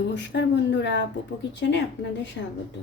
নমস্কার বন্ধুরা, পোপো কিচেনে আপনাদের স্বাগত।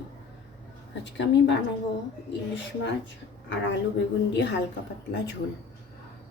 আজকে আমি বানাবো ইলিশ মাছ আর আলু বেগুন দিয়ে হালকা পাতলা ঝোল।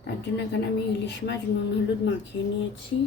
তার জন্য এখানে আমি ইলিশ মাছ নুন হলুদ মাখিয়ে নিয়েছি,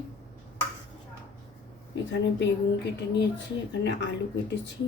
এখানে বেগুন কেটে নিয়েছি, এখানে আলু কেটেছি,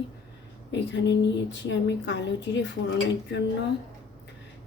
এখানে নিয়েছি আমি কালো জিরে ফোড়নের জন্য,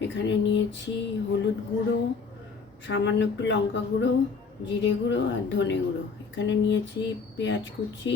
এখানে নিয়েছি হলুদ গুঁড়ো, সামান্য একটু লঙ্কা গুঁড়ো, জিরে গুঁড়ো আর ধনে গুঁড়ো, এখানে নিয়েছি পেঁয়াজ কুচি,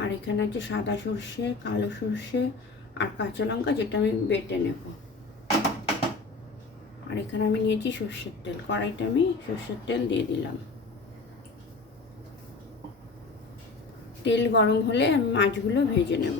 আর এখানে আছে সাদা সর্ষে, কালো সর্ষে আর কাঁচা লঙ্কা, যেটা আমি বেটে নেব। আর এখানে আমি নিয়েছি সর্ষের তেল, কড়াইটা আমি সর্ষের তেল দিয়ে দিলাম। তেল গরম হলে আমি মাছগুলো ভেজে নেব।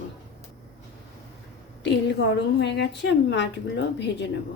তেল গরম হয়ে গেছে, আমি মাছগুলো ভেজে নেব।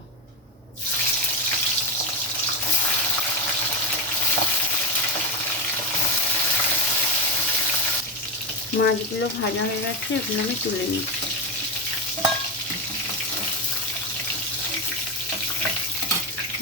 মাছগুলো ভাজা হয়ে গেছে, এখন আমি তুলে নিচ্ছি।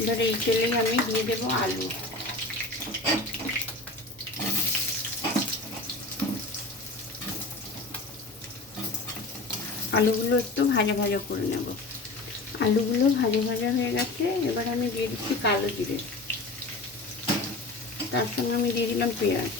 এবার এই তেলেই আমি দিয়ে দেবো আলু। আলুগুলো একটু ভাজা ভাজা করে নেব। আলুগুলো ভাজা ভাজা হয়ে গেছে, এবার আমি দিয়ে দিচ্ছি কালো জিরে, তার সঙ্গে আমি দিয়ে দিলাম পেঁয়াজ,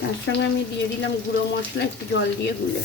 তার সঙ্গে আমি দিয়ে দিলাম গুঁড়ো মশলা, একটু জল দিয়ে গুলে।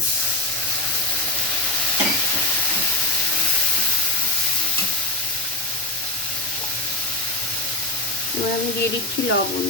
এবার আমি দিয়ে দিচ্ছি লবণ,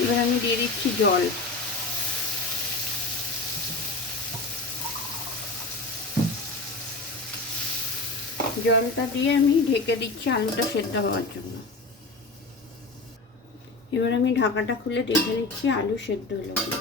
এবার আমি দিয়ে দিচ্ছি জল, জলটা দিয়ে আমি ঢেকে দিচ্ছি আলুটা সেদ্ধ হওয়ার জন্য। এবার আমি ঢাকাটা খুলে দেখে নিচ্ছি আলু সেদ্ধ হলো কিনা।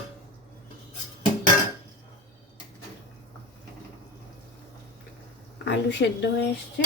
আলু সেদ্ধ হয়ে এসছে,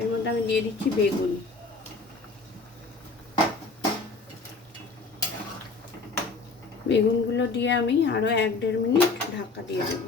এর মধ্যে আমি দিয়ে দিচ্ছি বেগুন। বেগুনগুলো দিয়ে আমি আরও 1-1.5 মিনিট ঢাকা দিয়ে দেব।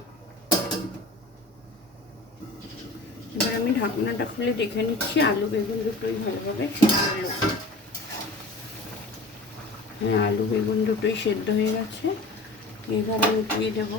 এবার আমি ঢাকনাটা খুলে দেখে নিচ্ছি আলু বেগুন দুটোই ভালোভাবে সেদ্ধ হলো। হ্যাঁ, আলু বেগুন দুটোই সেদ্ধ হয়ে গেছে। এবার আমি দিয়ে দেবো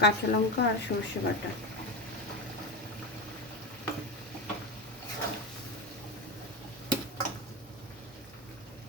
কাঁচা লঙ্কা আর সর্ষে বাটা।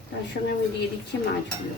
তার সঙ্গে আমি দিয়ে দিচ্ছি মাছগুলো।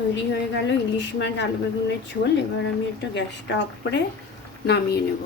তৈরি হয়ে গেল ইলিশ মাছ আলু বেগুনের ঝোল। এবার আমি একটা গ্যাসটা অফ করে নামিয়ে নেব।